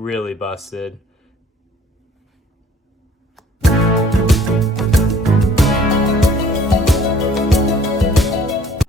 really busted.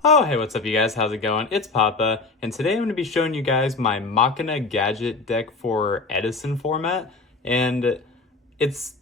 Oh, hey, what's up you guys? How's it going? It's Papa, and today I'm going to be showing you guys my Machina Gadget deck for Edison format, and let's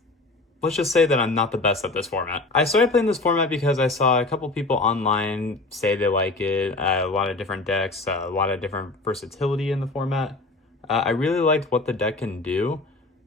just say that I'm not the best at this format. I started playing this format because I saw a couple people online say they like it, a lot of different decks, a lot of different versatility in the format. I really liked what the deck can do,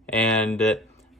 and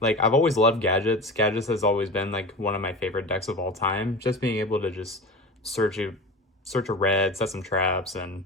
like I've always loved Gadgets. Gadgets has always been like one of my favorite decks of all time. Just being able to just search a red, set some traps, and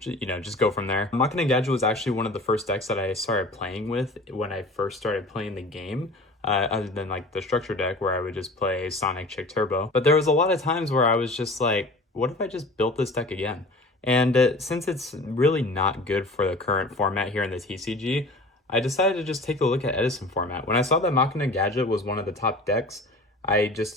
just go from there. Machina Gadget was actually one of the first decks that I started playing with when I first started playing the game. Other than like the structure deck where I would just play Sonic Chick Turbo. But there was a lot of times where I was just like, what if I just built this deck again? And since it's really not good for the current format here in the TCG, I decided to just take a look at Edison format. When I saw that Machina Gadget was one of the top decks, I just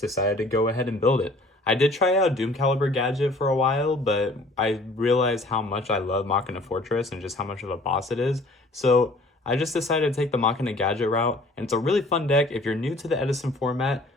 decided to go ahead and build it. I did try out Doom Caliber Gadget for a while, but I realized how much I love Machina Fortress and just how much of a boss it is. So I just decided to take the Machina Gadget route, and it's a really fun deck. If you're new to the Edison format,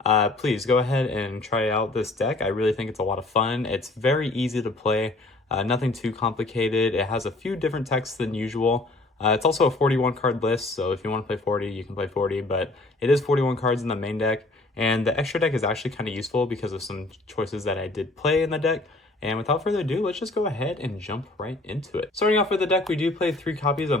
please go ahead and try out this deck. I really think it's a lot of fun. It's very easy to play, nothing too complicated. It has a few different texts than usual. It's also a 41 card list, so if you want to play 40, you can play 40, but it is 41 cards in the main deck, and the extra deck is actually kind of useful because of some choices that I did play in the deck. And without further ado, let's just go ahead and jump right into it. Starting off with the deck, we do play 3 copies of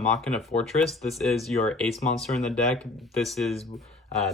Machina Fortress. This is your ace monster in the deck. This is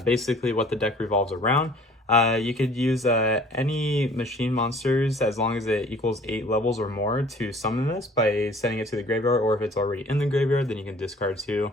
basically what the deck revolves around. You could use any machine monsters as long as it equals 8 levels or more to summon this by sending it to the graveyard, or if it's already in the graveyard, then you can discard 2.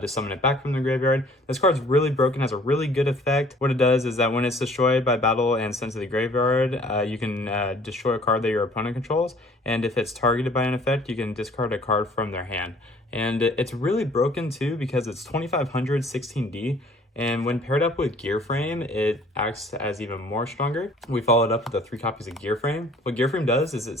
To summon it back from the graveyard. This card's really broken, has a really good effect. What it does is that when it's destroyed by battle and sent to the graveyard, you can destroy a card that your opponent controls, and if it's targeted by an effect, you can discard a card from their hand. And it's really broken too because it's 2500 16D, and when paired up with Gear Frame, it acts as even more stronger. We followed up with the 3 copies of Gear Frame. What Gear Frame does is it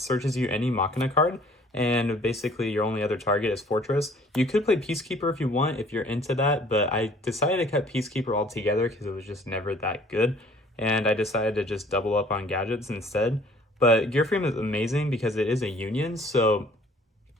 searches you any Machina card, and basically your only other target is Fortress. You could play Peacekeeper if you want, if you're into that, but I decided to cut Peacekeeper altogether because it was just never that good, and I decided to just double up on Gadgets instead. But Gear Frame is amazing because it is a union, so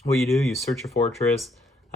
what you do, you search your Fortress,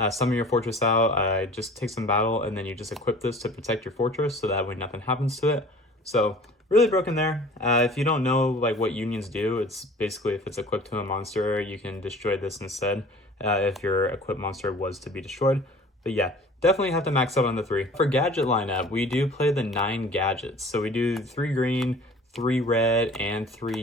summon your Fortress out, just take some battle, and then you just equip this to protect your Fortress so that way nothing happens to it. So really broken there. If you don't know like what unions do, it's basically if it's equipped to a monster, you can destroy this instead if your equipped monster was to be destroyed. But yeah, definitely have to max out on the 3. For Gadget Lineup, we do play the 9 gadgets. So we do 3 green, 3 red, and 3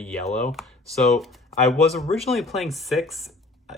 yellow. So I was originally playing 6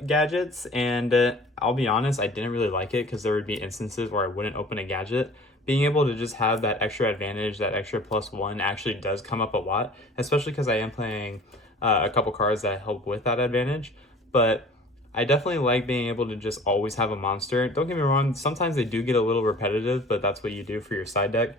gadgets, and I'll be honest, I didn't really like it because there would be instances where I wouldn't open a gadget. Being able to just have that extra advantage, that extra +1 actually does come up a lot, especially because I am playing a couple cards that help with that advantage. But I definitely like being able to just always have a monster. Don't get me wrong, sometimes they do get a little repetitive, but that's what you do for your side deck,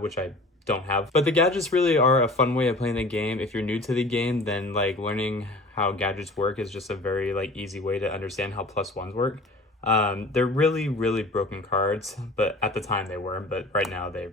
which I don't have. But the gadgets really are a fun way of playing the game. If you're new to the game, then like learning how gadgets work is just a very like easy way to understand how +1s work. They're really, really broken cards, but at the time they were, but right now they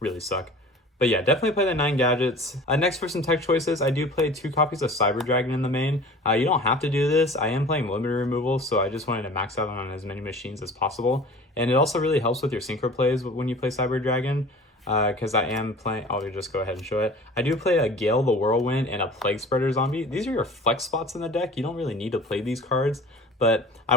really suck. But yeah, definitely play the 9 gadgets. Next for some tech choices, I do play 2 copies of Cyber Dragon in the main. You don't have to do this. I am playing limited removal, so I just wanted to max out on as many machines as possible. And it also really helps with your synchro plays when you play Cyber Dragon, because I am playing, I'll just go ahead and show it. I do play a Gale the Whirlwind and a Plague Spreader Zombie. These are your flex spots in the deck. You don't really need to play these cards, but I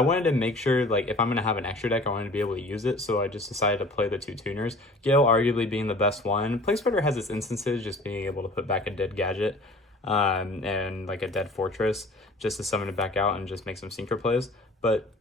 wanted to make sure, like, if I'm going to have an extra deck, I wanted to be able to use it, so I just decided to play the 2 tuners. Gale arguably being the best one. Plague Spreader has its instances, just being able to put back a dead gadget and like a dead fortress just to summon it back out and just make some synchro plays. But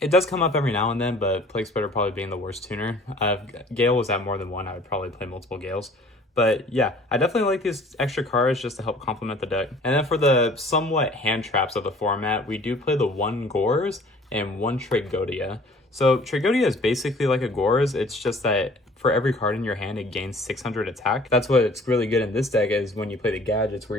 it does come up every now and then, but Plague Spreader probably being the worst tuner. If Gale was at more than 1, I would probably play multiple Gales. But yeah, I definitely like these extra cards just to help complement the deck. And then for the somewhat hand traps of the format, we do play the 1 Gores and 1 Tragodia. So Tragodia is basically like a Gores, it's just that for every card in your hand, it gains 600 attack. That's what's really good in this deck, is when you play the gadgets where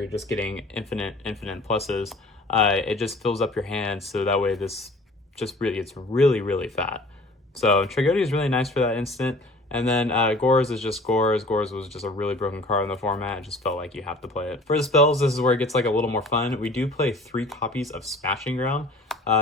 you're just getting infinite pluses. It just fills up your hand, so that way this just really, it's really fat. So Tragody is really nice for that instant. And then Gores is just Gores. Gores was just a really broken card in the format. It just felt like you have to play it. For the spells, this is where it gets like a little more fun. We do play 3 copies of Smashing Ground.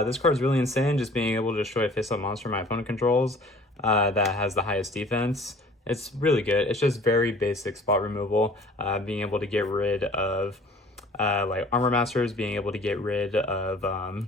This card is really insane, just being able to destroy a face-up monster my opponent controls that has the highest defense. It's really good. It's just very basic spot removal, being able to get rid of like Armor Masters, being able to get rid of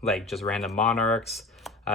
like just random Monarchs.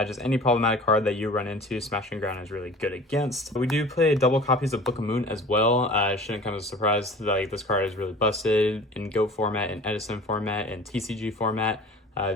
Just any problematic card that you run into, Smashing Ground is really good against. We do play double copies of Book of Moon as well. Shouldn't come as a surprise. Like, this card is really busted in GOAT format, in Edison format, in TCG format.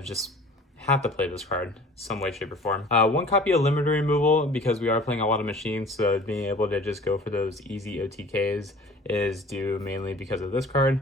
Just have to play this card some way, shape, or form. 1 copy of Limiter Removal, because we are playing a lot of machines, so being able to just go for those easy OTKs is due mainly because of this card.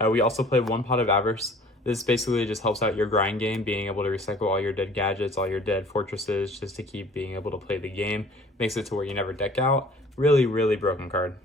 We also play 1 Pot of Avarice. This basically just helps out your grind game, being able to recycle all your dead gadgets, all your dead fortresses, just to keep being able to play the game. Makes it to where you never deck out. Really, really broken card.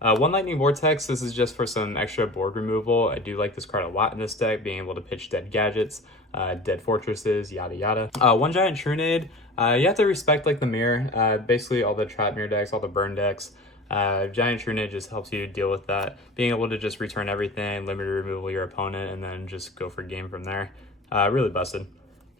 1 Lightning Vortex, this is just for some extra board removal. I do like this card a lot in this deck, being able to pitch dead gadgets, dead fortresses, yada yada. 1 Giant Trunade, you have to respect like the mirror, basically all the trap mirror decks, all the burn decks. Giant Trunade just helps you deal with that, being able to just return everything, limited removal your opponent, and then just go for game from there. Really busted.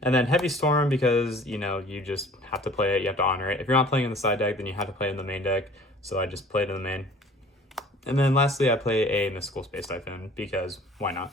And then Heavy Storm, because you know you just have to play it, you have to honor it. If you're not playing in the side deck, then you have to play in the main deck, so I just played in the main. And then lastly, I play a Mystical Space Typhoon, because why not?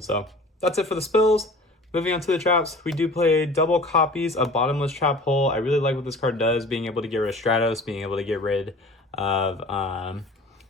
So that's it for the spills. Moving on to the traps, we do play double copies of Bottomless Trap Hole. I really like what this card does, being able to get rid of Stratos, being able to get rid of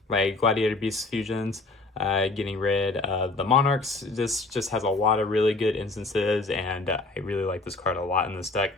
like Gladiator Beast fusions, getting rid of the Monarchs. This just has a lot of really good instances, and I really like this card a lot in this deck.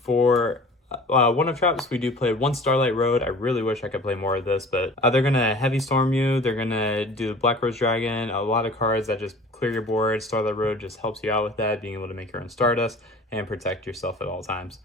For 1 of traps, we do play 1 Starlight Road. I really wish I could play more of this, but they're gonna Heavy Storm you, they're gonna do Black Rose Dragon, a lot of cards that just clear your board. Starlight Road just helps you out with that, being able to make your own Stardust and protect yourself at all times.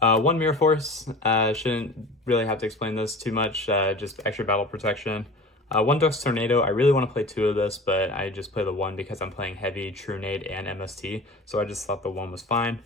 1 Mirror Force, shouldn't really have to explain this too much, just extra battle protection. 1 Dust Tornado, I really want to play 2 of this, but I just play the 1 because I'm playing Heavy, Trunade, and MST, so I just thought the 1 was fine.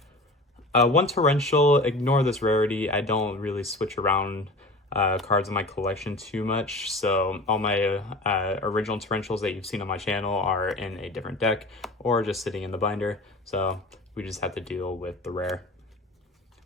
1 Torrential, ignore this rarity. I don't really switch around cards in my collection too much, so all my original Torrentials that you've seen on my channel are in a different deck or just sitting in the binder, so we just have to deal with the rare.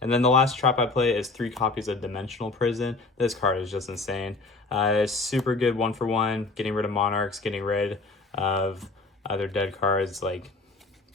And then the last trap I play is 3 copies of Dimensional Prison. This card is just insane. It's super good 1-for-1, getting rid of Monarchs, getting rid of other dead cards, like,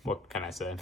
what can I say?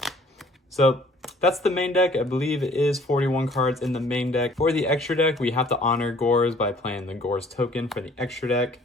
So that's the main deck. I believe it is 41 cards in the main deck. For the extra deck, we have to honor Gores by playing the Gores token for the extra deck.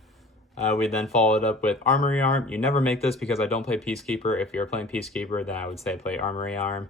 We then followed up with Armory Arm. You never make this because I don't play Peacekeeper. If you're playing Peacekeeper, then I would say play Armory Arm.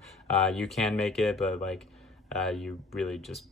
You can make it, but like you really just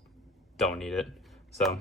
don't need it. So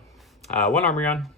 1 Armory Arm.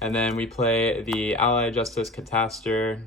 And then we play the Ally Justice Catastor,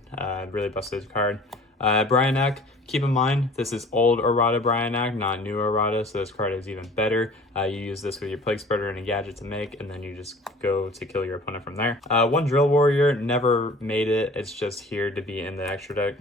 really busted card. Bryanak, keep in mind, this is old errata Bryanak, not new errata, so this card is even better. You use this with your Plague Spreader and a gadget to make, and then you just go to kill your opponent from there. 1 Drill Warrior, never made it, it's just here to be in the extra deck.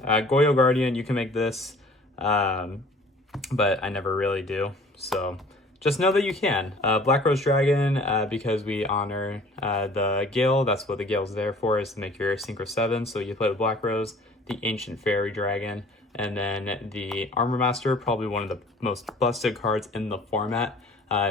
Goyo Guardian, you can make this, but I never really do, so just know that you can. Black Rose Dragon, because we honor the Gale, that's what the Gale's there for, is to make your Synchro 7, so you play the Black Rose, the Ancient Fairy Dragon, and then the Armor Master, probably one of the most busted cards in the format,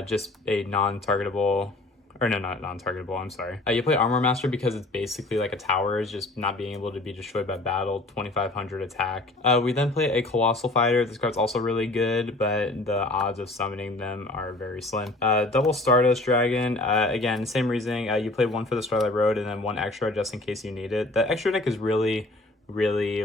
just a non-targetable, or no, not non-targetable, I'm sorry. You play Armor Master because it's basically like a tower, is just not being able to be destroyed by battle, 2500 attack. We then play a Colossal Fighter. This card's also really good, but the odds of summoning them are very slim. Double Stardust Dragon, again, same reasoning. You play 1 for the Starlight Road and then 1 extra just in case you need it. The extra deck is really,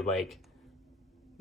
like,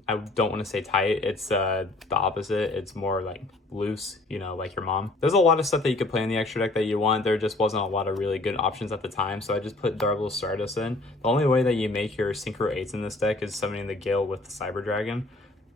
I don't want to say tight, it's the opposite. It's more like loose, you know, like your mom. There's a lot of stuff that you could play in the extra deck that you want. There just wasn't a lot of really good options at the time, so I just put Darble Stardust in. The only way that you make your Synchro 8s in this deck is summoning the Gale with the Cyber Dragon,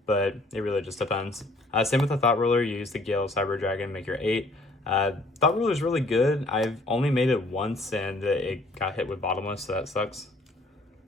but it really just depends. Same with the Thought Ruler, you use the Gale Cyber Dragon, make your 8. Thought Ruler is really good. I've only made it once and it got hit with Bottomless, so that sucks.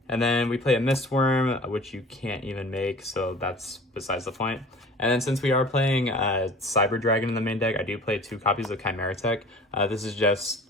And then we play a Mistworm, which you can't even make, so that's besides the point. And then since we are playing Cyber Dragon in the main deck, I do play 2 copies of Chimera Tech. This is just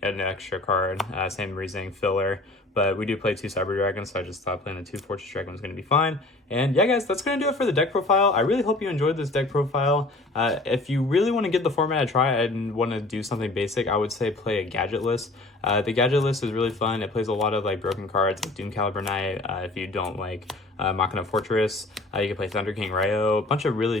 an extra card, same reasoning, filler. But we do play 2 Cyber Dragons, so I just thought playing the 2 Fortress Dragon was going to be fine. And yeah, guys, that's going to do it for the deck profile. I really hope you enjoyed this deck profile. If you really want to give the format a try and want to do something basic, I would say play a gadget list. The gadget list is really fun. It plays a lot of like broken cards like Doom Caliber Knight. If you don't like Machina Fortress, you can play Thunder King Rayo. A bunch of really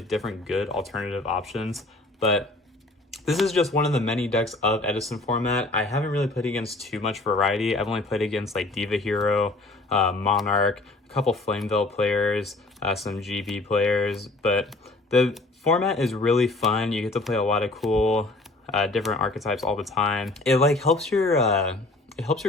different good alternative options. But this is just one of the many decks of Edison format. I haven't really played against too much variety. I've only played against like Diva Hero, Monarch, a couple Flameville players, some GB players, but the format is really fun. You get to play a lot of cool different archetypes all the time. It like helps your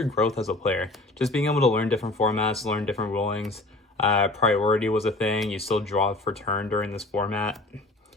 growth as a player. Just being able to learn different formats, learn different rulings. Priority was a thing. You still draw for turn during this format.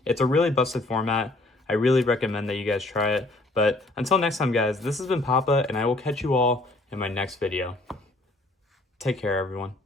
It's a really busted format. I really recommend that you guys try it. But until next time, guys, this has been Papa, and I will catch you all in my next video. Take care, everyone.